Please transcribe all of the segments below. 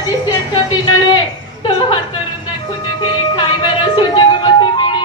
आज शेष दिन में तो हाथ रंधा खोज खाइबार सुजोग मत मिल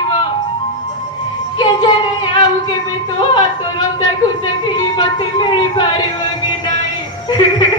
केजाने आउ के तो हाथ रंधा खोज मत मिल पार कि नहीं।